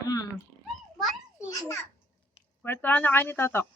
What is it? Pwesto na kain ni Totok.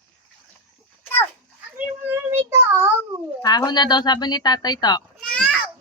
No, I'm with the owl. Ahon na daw, sabi ni tatay to. No,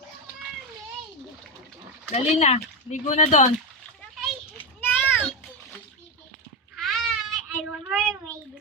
mermaid. Dali na, ligo na doon. Okay, no. Hi, I'm a mermaid.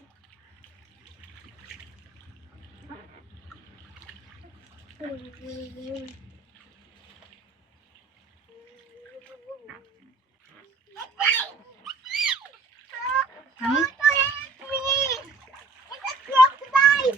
Hmm? It's a crocodile.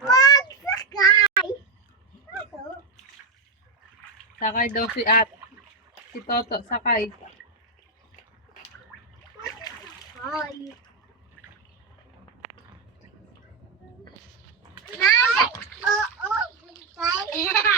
What? Crocodile. Sakay daw si Toto, sakay. Hi. Mom. Oh, oh.